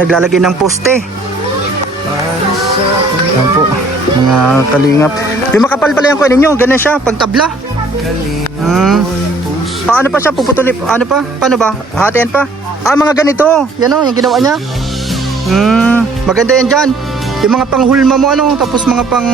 Naglalagay ng poste. Yan po mga kalingap. Yung makapal pala yung kuya ninyo, ganun siya pag tabla. Paano pa siya puputulip? Ano pa? Paano ba? Hatiin pa? Mga ganito. Yan yung ginawa niya. Maganda yan dyan. Yung mga panghulma mo tapos mga pang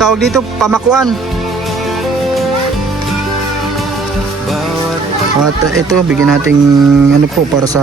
tawag dito, pamakuan. At ito, bigyan nating po para sa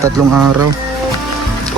3 araw.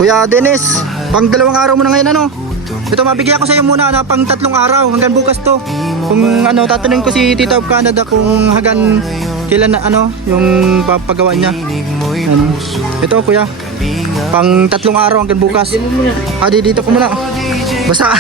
Kuya Dennis, pang 2 araw mo na ngayon ano? Ito mabigyan ko sa iyo muna na pang 3 araw hanggang bukas to. Kung ano, tatanungin ko si Tita of Canada kung hanggang kailan na ano yung papagawa niya. Ano. Ito kuya, pang 3 araw hanggang bukas. Dito ko muna. Basta.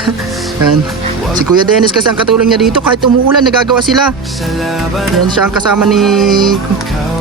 Yan. Si Kuya Dennis kasi ang katulong niya dito, kahit umuulan nagagawa sila. Yan siya ang kasama ni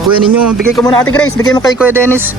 Kuya ninyo. Bigay ko muna Ate Grace, bigay mo kay Kuya Dennis.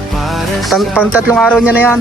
Pang 3 araw niya na yan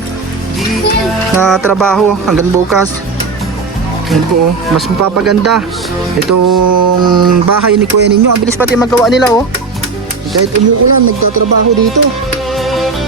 na trabaho hanggang bukas. Yan po, mas mapapaganda itong bahay ni Kuya ninyo. Ang bilis pati magawa nila oh. Kahit umuulan nagtatrabaho dito.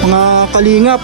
Mga kalingap.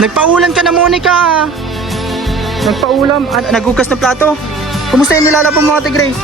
Nagpaulan ka na, Monica. Nagpaulam, naghugas ng plato. Kumusta yung nilalabang mo Ate Grace?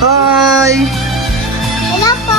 Hi! Hello po.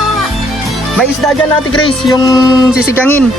May isda dyan Ate Grace, yung sisigangin.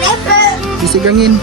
Sisigangin.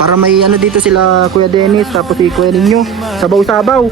Para may ano dito sila Kuya Dennis, tapos si Kuya ninyo. Sabaw-sabaw.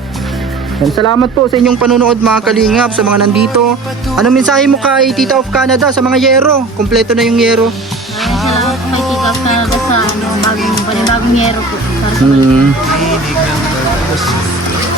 Yan, salamat po sa inyong panunood mga kalingap, sa mga nandito. Anong mensahe mo kay Tita of Canada sa mga yero? Kompleto na yung yero. Salamat kay Tita of Canada sa bagong yero po.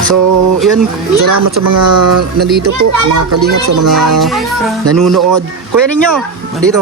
So, yun, salamat sa mga nandito po, mga kalingap, sa mga nanunood. Kuya ninyo, dito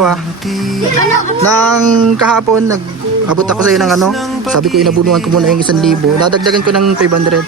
nang kahapon, nag-abot ako sa iyo ng ano, sabi ko inabunuan ko muna yung 1,000. Dadagdagan ko ng 500.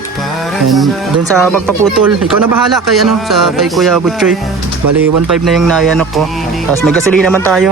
And doon sa pagpaputol, ikaw na bahala kay ano, sa kay Kuya Butchoy. Bali 1,500 na yung nayan ko. Tapos may gasolina naman tayo.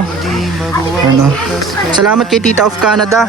Ano. Salamat kay Tita of Canada.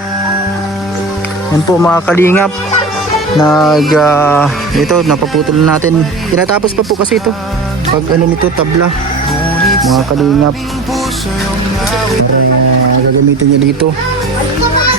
Yan po mga kalingap. Ito napaputol natin. Tinatapos pa po kasi ito. Pag ano nito tabla. Mga kalingap. Gagamitin niya dito.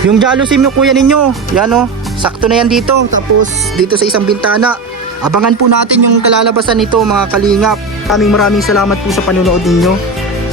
Yung jealousy mo kuya ninyo. Yan oh. Sakto na yan dito. Tapos dito sa isang bintana. Abangan po natin yung kalalabasan nito mga kalingap. Maraming salamat po sa panonood ninyo.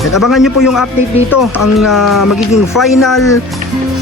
At abangan nyo po yung update dito. Ang magiging final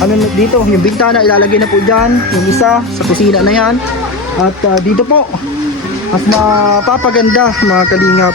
ano dito, yung bintana ilalagay na po dyan. Yung isa sa kusina na yan. At dito po mas mapapaganda mga kalingap.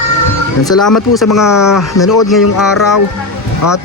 At salamat po sa mga nanood ngayong araw. At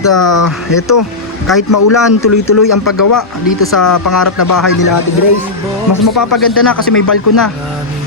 ito, kahit maulan, tuloy-tuloy ang paggawa dito sa pangarap na bahay nila Ate Grace. Mas mapapaganda na kasi may balkon na.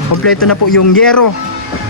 Kompleto na po yung yero.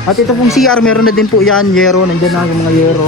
At ito pong CR, meron na din po yan, yero. Nandiyan na yung mga yero.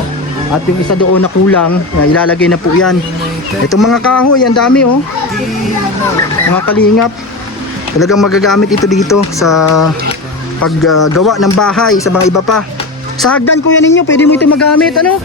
At yung isa doon na kulang, ilalagay na po yan. Itong mga kahoy, ang dami oh. Mga kalingap. Talagang magagamit ito dito sa paggawa ng bahay, sa mga iba pa. Sa hagdan kuya ninyo, pwede mo ito magamit. Ano?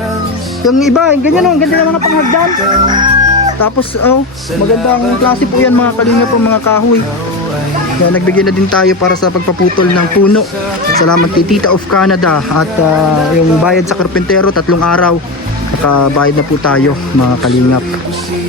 Yung iba, ganyan oh, ganda ng mga panghagdan. Tapos oh, magandang klase po yan mga kalingap po, mga kahoy. Kaya nagbigay na din tayo para sa pagpaputol ng puno. Salamat kay Tita of Canada. At yung bayad sa karpentero, 3 araw. Nakabayad na po tayo mga kalingap.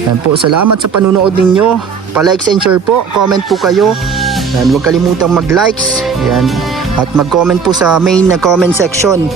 Yan po, salamat sa panunood ninyo. Pa-likes and share po. Comment po kayo. Yan, huwag kalimutang mag-likes. Yan. At mag-comment po sa main na comment section.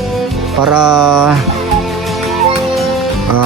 Para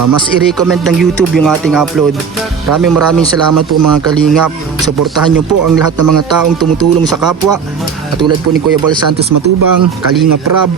mas i-recommend ng YouTube yung ating upload. Maraming salamat po mga kalingap. Suportahan nyo po ang lahat ng mga taong tumutulong sa kapwa. Katulad po ni Kuya Bal Santos Matubang, Kalingap Rab,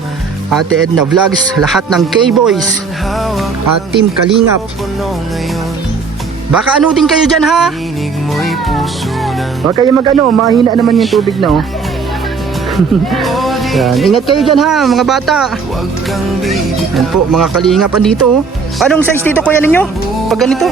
Ate Edna Vlogs, lahat ng K-Boys at Team Kalingap. Baka ano din kayo dyan ha? Huwag kayo mag-ano, mahina naman yung tubig na oh. Yan. Ingat kayo dyan ha mga bata. Yan po mga kalingap andito oh. Anong size dito kuya ninyo? Pag ganito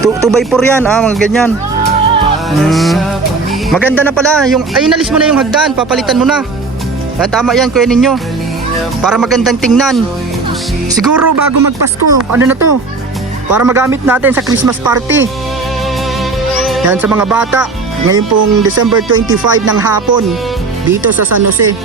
2x4 yan mga ganyan. Maganda na pala yung, ay inalis mo na yung hagdan, papalitan mo na. Tama yan kuya ninyo. Para magandang tingnan. Siguro bago magpasko, ano na to, para magamit natin sa Christmas party. Yan sa mga bata. Ngayon pong December 25 ng hapon dito sa San Jose.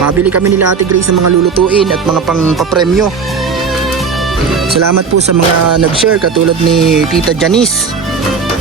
Mabili kami nila Ate Grace ng mga lulutuin at mga pangpapremyo. Salamat po sa mga nag-share katulad ni Tita Janice.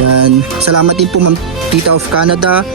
Yan. Salamat din po Ma'am Tita of Canada,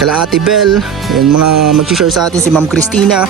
kala Ate Bell, yan, mga mag-share sa atin si Ma'am Christina,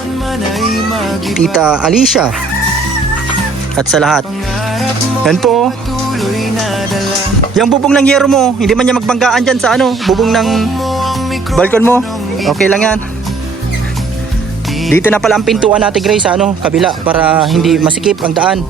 Tita Alicia, at sa lahat. Yan po. Yung bubong ng yero mo, hindi man niya magbanggaan dyan sa ano, bubong ng balkon mo. Okay lang yan. Dito na pala ang pintuan natin Grace sa ano, kabila para hindi masikip ang daan.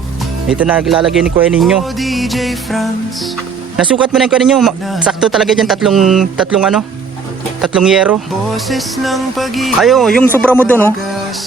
Dito na lalagay ni kuya ninyo. O DJ Franz, Nasukat mo na yung kuya ninyo. Sakto talaga dyan, tatlong yero. boses ng pag-ibig. Ayo, yung sobra mo doon, oh.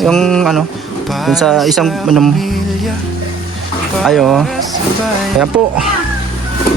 Yung ano, dun sa isang ano, Pamilya, ayo. sabay Kaya po,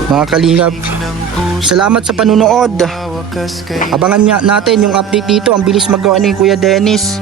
mga kalingap, ng puso, salamat sa panunood. wakas kay Abangan nga natin yung update dito. Ang bilis magawa ni Kuya Dennis.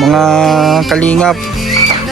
Mga kalingap,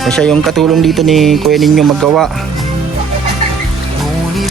siya yung katulong dito ni Kuya ninyo magawa.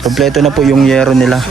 Kompleto na po yung yero nila,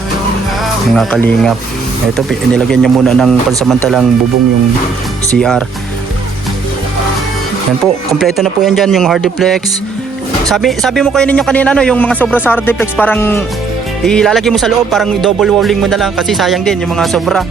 mga kalingap. Ito, nilagyan niya muna ng pansamantalang bubong yung CR. Yan po, kompleto na po yan dyan, yung hardiplex. Sabi mo Kuya ninyo kanina, no, yung mga sobra sa hardiplex parang ilalagay mo sa loob, parang double walling mo na lang kasi sayang din yung mga sobra.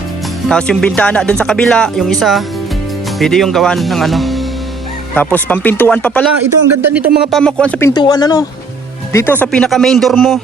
Tapos yung bintana dun sa kabila, yung isa, pwede yung gawan ng ano. Tapos pampintuan pa pala. Ito ang ganda nito mga pamakuan sa pintuan, ano. Dito sa pinaka main door mo,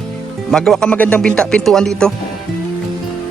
magawa ka magandang pintuan dito.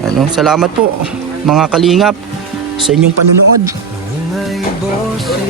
Ano, salamat po mga kalingap sa inyong panunood.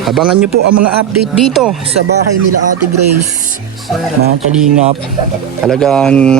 Abangan nyo po ang mga update dito sa bahay nila Ate Grace, mga kalingap. Talagang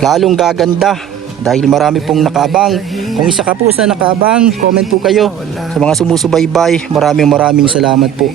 lalong gaganda dahil marami pong nakaabang. Kung isa ka po sa nakaabang, comment po kayo. Sa mga sumusubaybay, maraming salamat po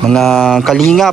mga kalingap.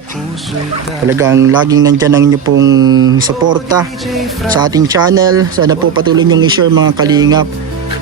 Talagang laging nandyan ang inyo pong suporta sa ating channel. Sana po patuloy nyong i-share mga kalingap.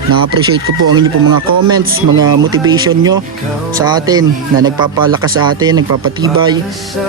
Na-appreciate ko po ang inyo pong mga comments, mga motivation nyo sa atin na nagpapalakas sa atin, nagpapatibay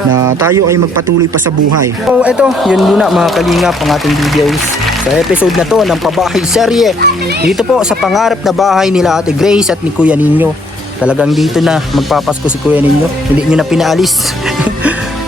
na tayo ay magpatuloy pa sa buhay. So eto, yun muna mga kalingap ang ating videos sa episode na to ng Pabahay Serye. Dito po sa pangarap na bahay nila Ate Grace at ni Kuya Ninyo. Talagang dito na magpapasko si Kuya Ninyo. Hindi nyo na pinaalis.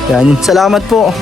Yan, salamat po.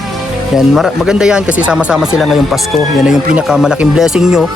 Yan, maganda yan kasi sama-sama sila ngayong Pasko. Yan na yung pinakamalaking blessing nyo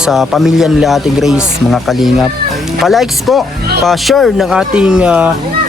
sa pamilya nila Ate Grace, mga kalingap. Pa-likes po, pa-share ng ating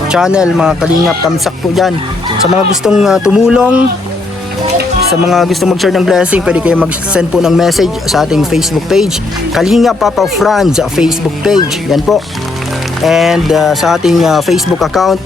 channel mga kalingap. Tamsak po dyan. Sa mga gustong tumulong, sa mga gustong mag-share ng blessing, pwede kayo mag-send po ng message sa ating Facebook page, Kalingap Papa Franz Facebook page. Yan po. And sa ating Facebook account,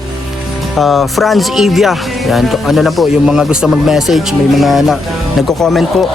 Franz Evia. Yan, ano na po, yung mga gusto mag-message, may mga nagko-comment po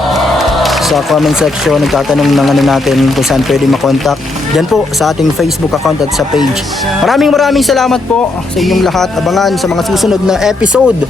sa comment section, nagtatanong ng ano natin kung saan pwede makontak. Yan po sa ating Facebook account at sa page. Maraming salamat po sa inyong lahat. Abangan sa mga susunod na episode,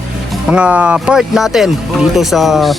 mga part natin dito sa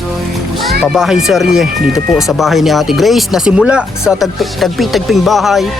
Pabahay Serye, dito po sa bahay ni Ate Grace, na simula sa tagpi-tagping bahay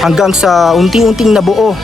hanggang sa unti-unting nabuo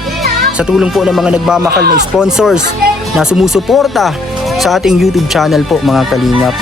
sa tulong po ng mga nagmamahal na sponsors na sumusuporta sa ating YouTube channel po mga kalingap.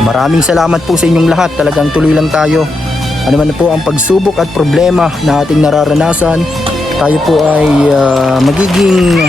Maraming salamat po sa inyong lahat. Talagang tuloy lang tayo. Ano man po ang pagsubok at problema na ating nararanasan, tayo po ay magiging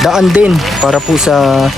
daan din para po sa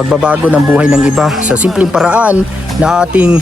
pagbabago ng buhay ng iba sa simpleng paraan na ating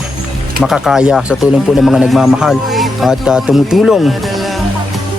makakaya sa tulong po ng mga nagmamahal at tumutulong.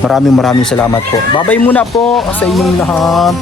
Maraming salamat po. Babay muna po sa inyong lahat.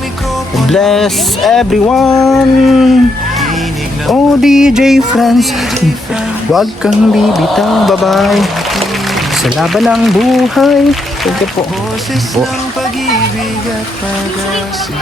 Bless everyone. Oh DJ Franz, wag kang bibitaw. Bye-bye sa laban ng buhay. Thank you po. boses ng pag-ibig at pag-asa,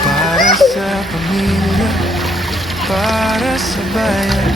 para sa pamilya, para sa bayan.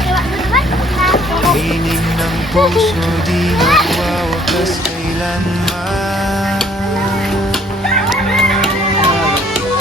Tinig ng puso, di magwawakas kailanman.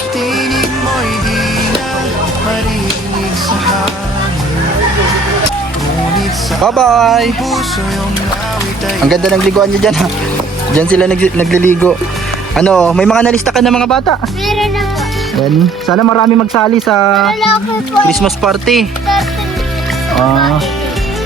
Tinig mo'y di na marinig sa hangin, ngunit sa Bye-bye. puso yung awit ay Ang ganda ng liguan nyo dyan ha. Dyan sila nagliligo. Ano, may mga nalista ka ng mga bata? Meron na po. Yan. Sana marami magsali sa Lalaki po. Christmas party.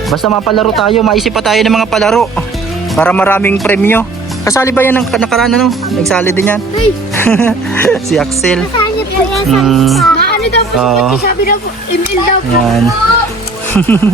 Basta mapalaro tayo, maisip pa tayo ng mga palaro para maraming premyo. Kasali ba yan ng nakaraan, ano? Nagsali din yan. Si Axel. Saan niyo po yan? Ano daw po? Oo. Sabi daw po, email daw po. Yan.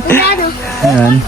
Ano? Yan.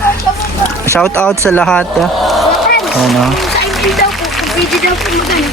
Shout out sa lahat. Ano? Sa email daw po. Pwede daw po magano.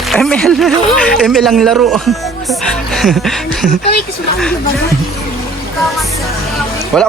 ML ang laro. Kaya kasi makong ba? Wala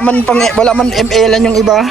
man ML yung iba.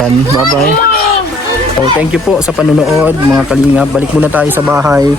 Yan, bye-bye. So, thank you po sa panunood mga kalingap. Balik muna tayo sa bahay.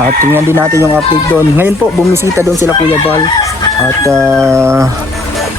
At tingnan din natin yung update doon. Ngayon po, bumisita doon sila Kuya Bal. At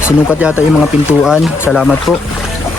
sinukat yata yung mga pintuan. Salamat po.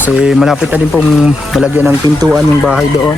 Kasi malapit na din pong malagyan ng pintuan yung bahay doon.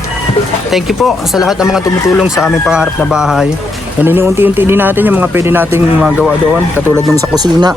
Thank you po sa lahat ng mga tumutulong sa aming pangarap na bahay. Yan, iniunti-unti din natin yung mga pwede nating magawa doon. Katulad nung sa kusina.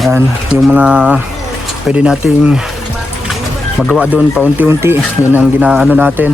Yan, yung mga pwede nating magawa doon paunti-unti. Yan ang ginaano natin.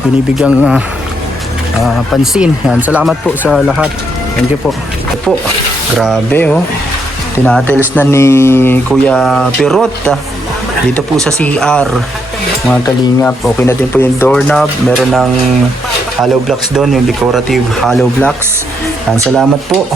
Binibigyang pansin. Yan, salamat po sa lahat. Thank you po. Ito po. Grabe oh. Tinatiles na ni Kuya Pirot. Dito po sa CR. Mga kalingap. Okay na din po yung doorknob. Meron ng hollow blocks doon. Yung decorative hollow blocks. Yan, salamat po.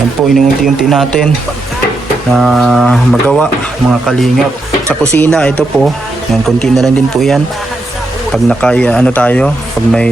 Yan po, inuunti-unti natin na magawa mga kalingap. Sa kusina, ito po. Yan, konti na lang din po yan. Pag nakaya, ano tayo, pag may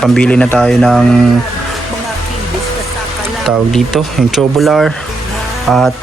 pambili na tayo ng tawag dito, yung tubular at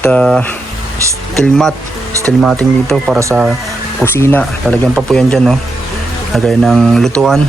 steel matting dito para sa kusina. Talagyan pa po yan dyan, no? Lagay ng lutuan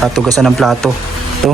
at tugasan ng plato. Ito,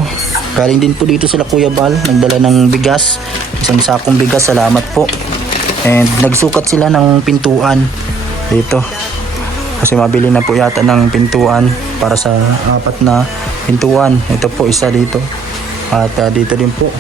galing din po dito sila Kuya Bal. Nagdala ng bigas, isang sakong bigas, salamat po. And nagsukat sila ng pintuan dito. Kasi mabili na po yata ng pintuan para sa 4 na pintuan. Ito po, isa dito. At dito din po.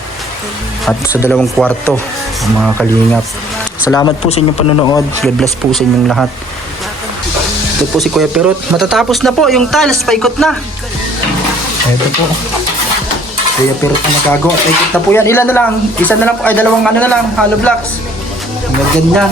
At sa 2 kwarto, mga kalingap. Salamat po sa inyong panonood. God bless po sa inyong lahat. Ito po si Kuya Pirot. Matatapos na po yung tiles, paikot na. Ito po. Kuya Pirot na nagagawa. Paikot na po yan. Ilan na lang? Isa na lang po. Ay, 2 ano na lang. Hollow blocks. Hanggang ganyan.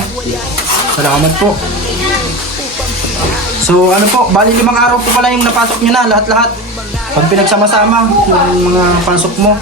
Salamat po. So ano po, bali 5 araw po pala yung napasok nyo na, lahat-lahat. Pag pinagsama-sama, yung mga pasok mo.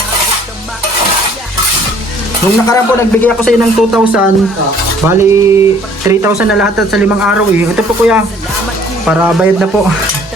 Nung nakaraan po, nagbigay ako sa iyo ng 2,000. Bali, 3,000 na lahat at sa 5 araw eh. Ito po kuya, para bayad na po.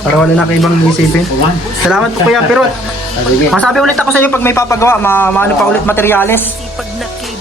Para wala na kayo ibang isipin. Salamat po Kuya Pirot. Masabi ulit ako sa iyo pag may papagawa, maano pa ulit materyales.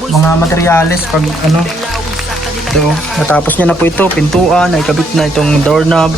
Mga materyales pag ano. Ito, natapos niya na po ito, pintuan, ay kabit na itong doorknob.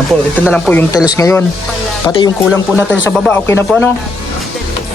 Ito na lang po yung tiles ngayon. Pati yung kulang po na tiles sa baba, okay na po ano?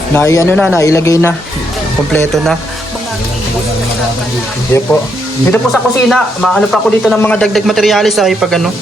Nailagay na. Kompleto na. Yan po. Dito po sa kusina, maano pa ako dito ng mga dagdag materyales ay pag ano.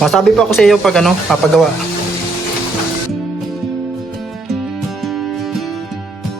Masabi po ako sa iyo pag ano, papagawa.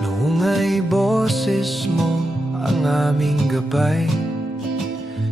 Noong ay boses mo ang aming gabay,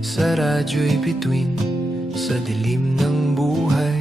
sa radyo'y bituin sa dilim ng buhay.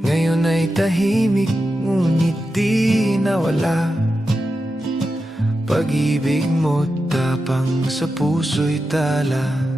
Ngayon ay tahimik, ngunit di nawala. Pag-ibig mo tapang sa puso'y tala.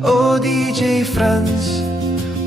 O DJ Franz,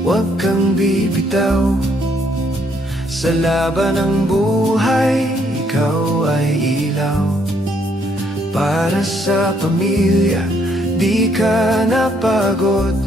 huwag kang bibitaw. Sa laban ng buhay, ikaw ay ilaw. Para sa pamilya, di ka napagod.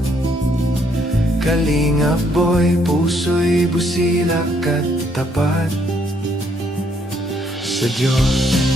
Kalingap boy, puso'y busilak at tapat sa Diyos.